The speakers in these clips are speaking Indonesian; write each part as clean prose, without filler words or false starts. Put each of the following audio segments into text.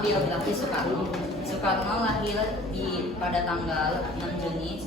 Biografi Soekarno. Soekarno lahir pada tanggal 6 Juni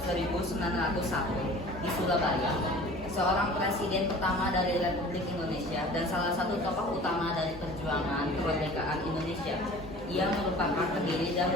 1901 di Surabaya. Seorang presiden pertama dari Republik Indonesia dan salah satu tokoh utama dari perjuangan kemerdekaan Indonesia. Ia merupakan pendiri dan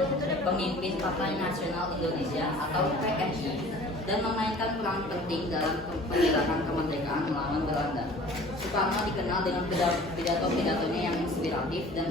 pemimpin Partai Nasional Indonesia atau PNI dan memainkan peran penting dalam penggerakan kemerdekaan melawan Belanda. Soekarno dikenal dengan pidato-pidatonya yang inspiratif dan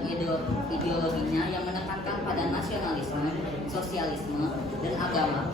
ideologinya yang menekankan pada nasionalisme, sosialisme, dan agama.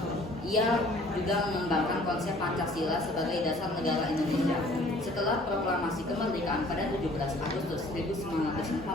Ia juga mengembangkan konsep Pancasila sebagai dasar negara Indonesia. Setelah proklamasi kemerdekaan pada 17 Agustus 1945,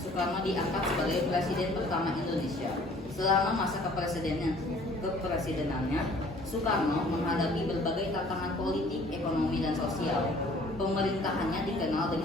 Soekarno diangkat sebagai presiden pertama Indonesia. Selama masa kepresidenannya, Soekarno menghadapi berbagai tantangan politik, ekonomi, dan sosial. Pemerintahannya dikenal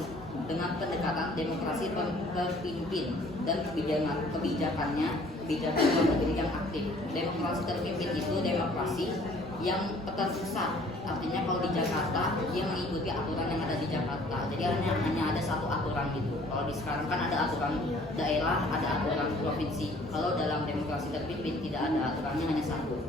dengan pendekatan demokrasi terpimpin dan kebijakan luar negeri yang aktif. Demokrasi terpimpin itu demokrasi yang terpusat. Artinya kalau di Jakarta dia mengikuti aturan yang ada di Jakarta. Jadi hanya ada satu aturan gitu. Kalau di sekarang kan ada aturan daerah, ada aturan provinsi. Kalau dalam demokrasi terpimpin tidak ada aturannya, hanya satu,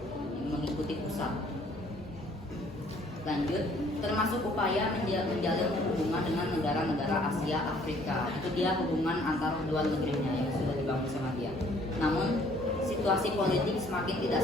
mengikuti pusat. Lanjut, termasuk upaya menjalin hubungan dengan negara-negara Asia, Afrika. Itu dia hubungan antar dua negerinya yang sudah dibangun sama dia. Namun, situasi politik semakin tidak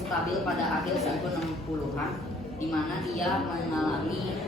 stabil pada akhir 60-an, di mana dia mengalami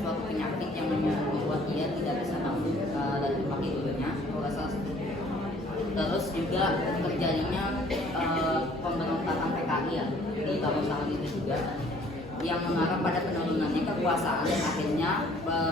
suatu penyakit yang membuat dia tidak bisa bangun dari tempat tidurnya. Terus juga terjadinya pemberontakan PKI ya di tahun itu juga, yang mengarah pada penurunannya kekuasaan dan akhirnya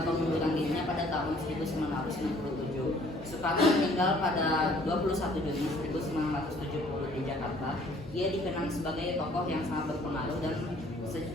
pengunduran dirinya pada tahun 1997. Soekarno meninggal pada 21 Juni 1970 di Jakarta. Ia dikenang sebagai tokoh yang sangat berpengaruh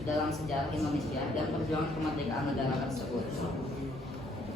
dalam sejarah Indonesia dan perjuangan kemerdekaan negara tersebut.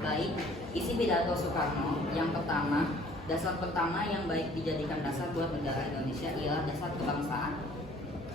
Baik, isi pidato Soekarno yang pertama, dasar pertama yang baik dijadikan dasar buat negara Indonesia ialah dasar kebangsaan.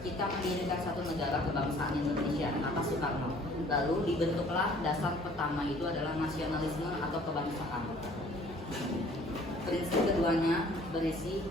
Kita mendirikan satu negara kebangsaan Indonesia, kata Soekarno. Lalu dibentuklah dasar pertama itu adalah nasionalisme atau kebangsaan. Prinsip keduanya berisi,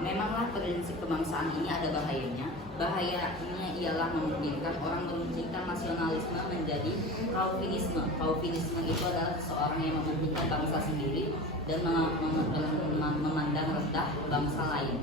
memanglah prinsip kebangsaan ini ada bahayanya. Bahayanya ialah memungkinkan orang meruncingkan nasionalisme menjadi kaufinisme. Kaufinisme itu adalah seseorang yang mementingkan bangsa sendiri dan memandang rendah bangsa lain.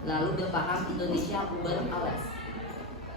Lalu berpaham Indonesia uber alles.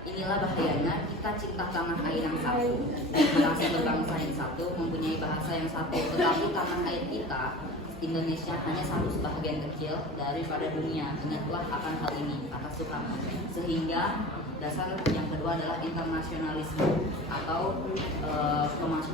Inilah bahayanya, kita cinta tanah air yang satu, merasa berbangsa yang satu, mempunyai bahasa yang satu, tetapi tanah air kita Indonesia hanya satu sebagian kecil daripada dunia. Ingatlah akan hal ini, kata Soekarno. Sehingga dasar yang kedua adalah internasionalisme atau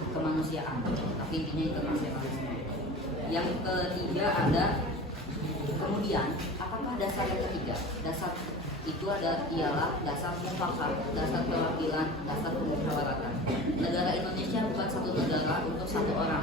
kemanusiaan, tapi intinya internasionalisme. Yang ketiga ada, kemudian apakah dasar yang ketiga? Dasar itu ialah dasar mufakat, dasar perwakilan, dasar kemusyawaratan. Negara Indonesia bukan satu negara untuk satu orang,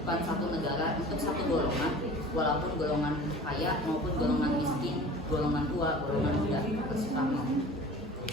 bukan satu negara untuk satu golongan, walaupun golongan kaya maupun golongan miskin, golongan tua, golongan muda, kata Soekarno.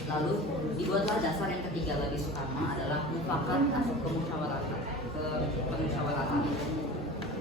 Lalu dibuatlah dasar yang ketiga bagi Soekarno adalah mufakat atau kemusyawaratan.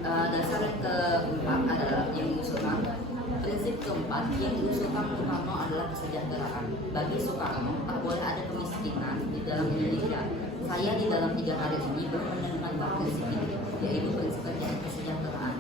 Dasar yang keempat adalah yang diusulkan. Prinsip keempat yang diusulkan Soekarno adalah kesejahteraan. Bagi Soekarno, tak boleh ada kemiskinan di dalam Indonesia. Saya di dalam 3 hari ini belum menemukan prinsip ini, yaitu prinsip kesejahteraan.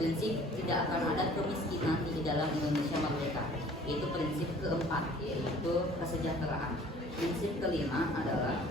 Prinsip tidak akan ada kemiskinan di dalam Indonesia merdeka. Itu prinsip keempat, yaitu kesejahteraan. Prinsip kelima adalah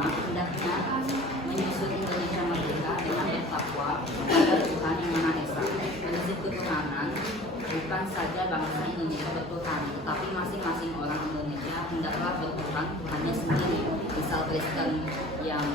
hendaknya menyusun Indonesia merdeka dengan bertakwa kepada Tuhan yang Maha Esa. Prinsip ketuhanan bukan saja bangsa Indonesia bertuhan, tetapi masing-masing orang Indonesia hendaklah bertuhan Tuhannya sendiri. Misal Kristen yang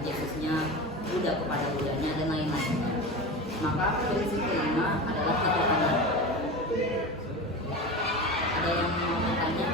Yesusnya Buddha kepada Budanya dan lain-lain. Maka prinsip kelima adalah ketuhanan. Ada yang mau bertanya?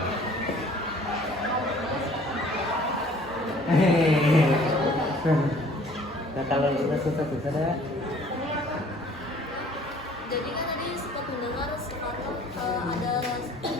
Nah kalau udah susah ada. Jadi kan tadi sempat mendengar Soekarno ada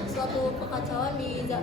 suatu kekacauan dia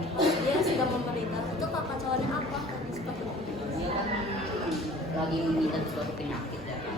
sedang memerintah. Itu kekacauannya apa? Seperti itu. Dia kan lagi mengidap suatu penyakit ya kan.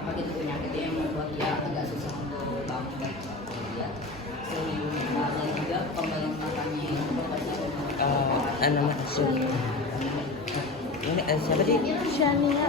Apa gitu penyakitnya yang membuat dia agak susah untuk bangun dia. Sehingga ada juga pemberontakannya itu Nama ini siapa sih? Shania.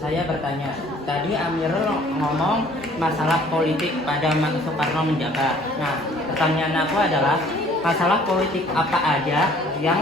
Saya bertanya, tadi Amirul ngomong masalah politik pada Soekarno menjabat. Nah, pertanyaan aku adalah masalah politik apa aja yang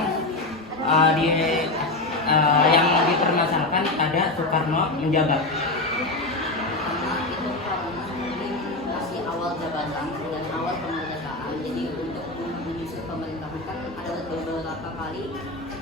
yang dipermasalahkan pada Soekarno menjabat? karena itu karena mungkin masih awal jabatan dan awal kemerdekaan, jadi untuk menyusun pemerintahan kan ada beberapa kali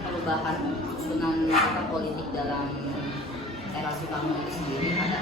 perubahan susunan politik dalam era Soekarno itu sendiri. Ada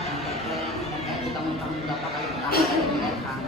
MPR juga beberapa kali pertama dari MPR,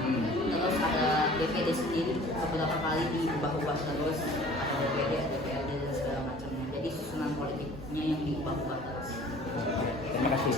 terus ada DPD sendiri beberapa kali diubah-ubah, terus ada DPD, DPRD dan segala macamnya. Jadi susunan politiknya yang diubah-ubah terus. Terima kasih.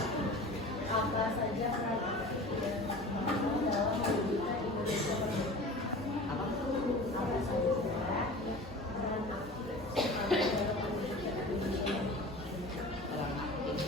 Apa? Orang aktif.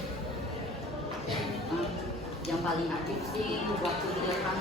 Yang paling aktif sih waktu dia kan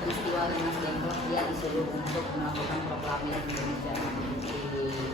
peristiwa Rengas Dengklok, dia disuruh untuk melakukan proklamasi Indonesia di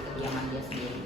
kediaman dia sendiri.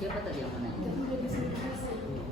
Siapa tadi yang menang?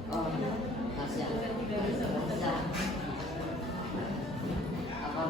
Oh, Tasya. Tasya. Apa?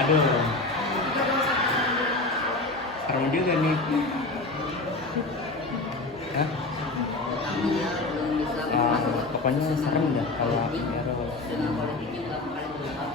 Aduh, serem juga nih. Hah? Dia belum bisa mengatur Pokoknya serem dah kalau susunan politiknya berapa kali berubah.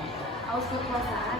Aus kekuasaan.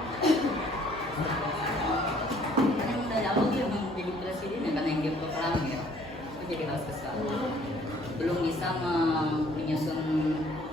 Kan yang dari awal dia mau jadi presiden ya, kan yang dia proklamasi ya. Itu jadi harus kesal. Belum bisa menyusun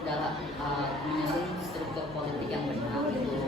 menyusun struktur politik yang benar itu,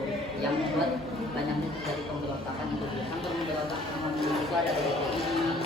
yang membuat banyaknya terjadi pemberontakan itu. Kan pemberontakan itu ada DPI,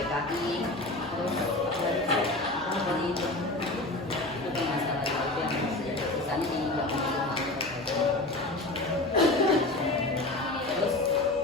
PKI, terus apa itu masalah itu yang sisanya di zaman terus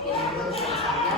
yang saya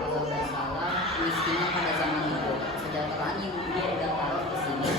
kalau nggak salah kemiskinan pada zaman itu, kesejahteraan yang dia udah taruh ke sini,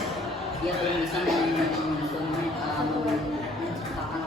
dia belum bisa menciptakan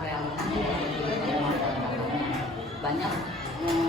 realitanya dalam masyarakatnya. Banyak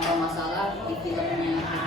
kalau masalah di filmnya itu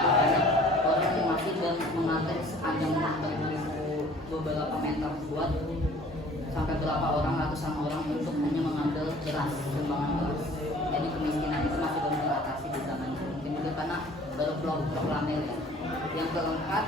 banyak orang yang masih mengantar sepanjang beberapa meter buat sampai berapa orang, ratusan orang untuk hanya mengambil beras, sumbangan beras. Jadi kemiskinan itu masih belum teratasi di zaman itu. Mungkin itu karena baru proklamasi ya. Yang keempat,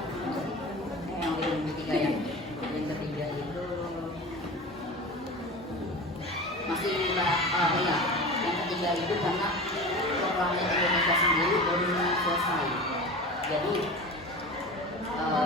yang ketiga ya. Yang ketiga itu masih ya. Yang ketiga itu karena proklamasi Indonesia sendiri baru selesai. Jadi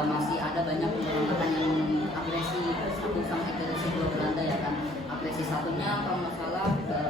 masih ada banyak pemberontakan yang agresi satu sama agresi dua Belanda ya kan. Agresi satunya kalau nggak salah ke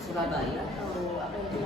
Surabaya atau apa itu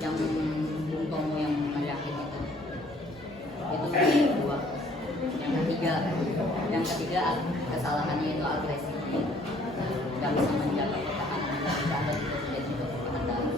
yang Bung Tomo yang meyakin itu dua. Yang ketiga kesalahannya itu agresi, nggak bisa menjaga pertahanan, nggak bisa ada presiden untuk pengendali.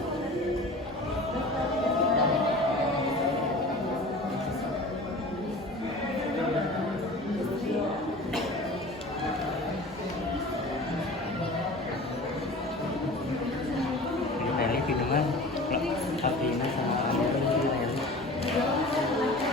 Rally minuman, Abdina sama Amirul di rally.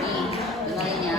Nih, dengarnya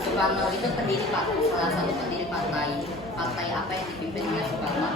Soekarno itu pendiri salah satu pendiri partai. Partai apa yang dipimpin oleh Soekarno?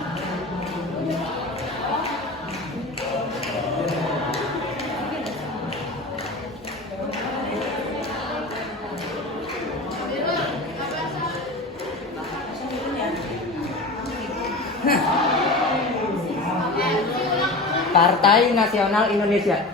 Partai Nasional Indonesia.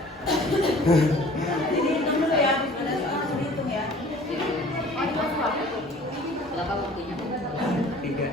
Berapa waktunya? 3.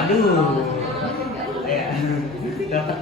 Aduh. Ya. Dapat.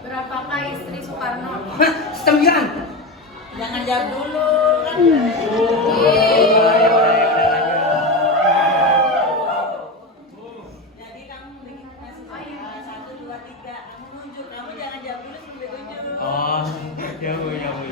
Berapakah istri Soekarno? 9. Jangan jawab dulu kan. Jadi kamu kasih 1, 2, 3. Kamu nunjuk, kamu jangan jawab dulu sampai tunjuk. Oh, ya Bu, ya Bu.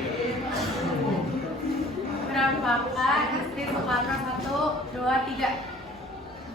Berapakah istri Soekarno? 1, 2, 3.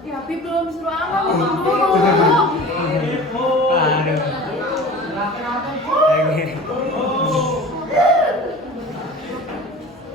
Ya, Pi belum suruh amal dulu. Aduh.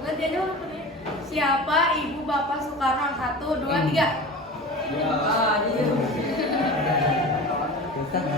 Ganti aja ulang nih. Siapa ibu bapak Soekarno? 1, 2, 3. Susah.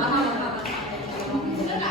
Salah.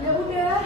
Ya udah.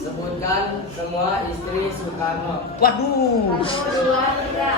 Sebutkan semua istri Soekarno. Waduh. 1, 2, 3.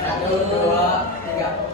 1, 2, 3.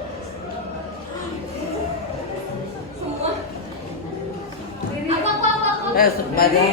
Sepada.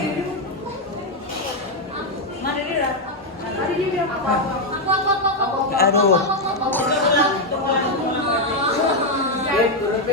Mana dia? Tadi dia bilang apa? Aduh.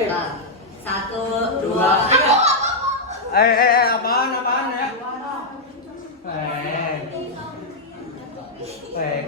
Nah, 1, 2. Apaan ya?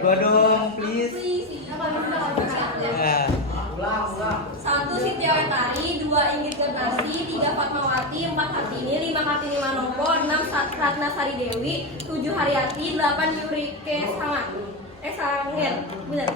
Gua dong, please. Ya. 1 Siti Awetari, 2 Inggit Garnasi, 3 Fatmawati, 4 Kartini, 5 Kartini Manopo, 6 Ratna Sari Dewi, 7 Haryati, 8 Yurike Sangen. Benar.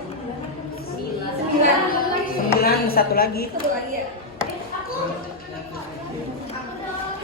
9, satu lagi. Satu lagi ya.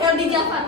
Heldi Jafar.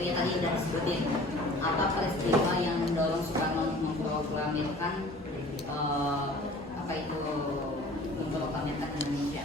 Seperti tadi udah disebutin, apa peristiwa yang mendorong Soekarno memproklamirkan apa itu memproklamirkan Indonesia?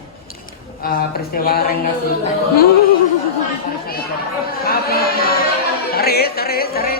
Peristiwa Rengas.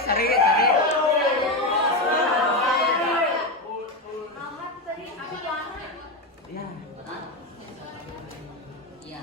Sari. Ya. Iya.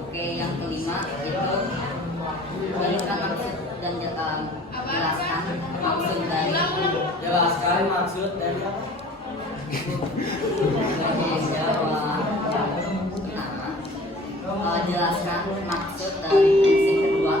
Oke, yang kelima itu berikan maksud dan jelaskan maksud dari Jelaskan maksud dari apa? jelaskan maksud dari prinsip kedua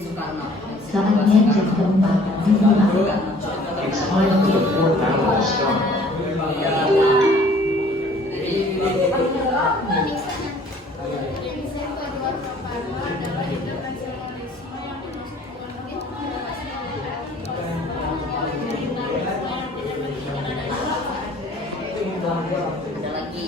Soekarno. Saatnya jam keempat time for the fourth battle to start. Ada lagi.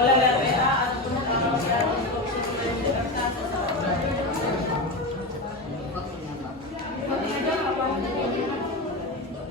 Boleh lihat WA atau kalau share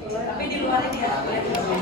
tapi di luar ini ya.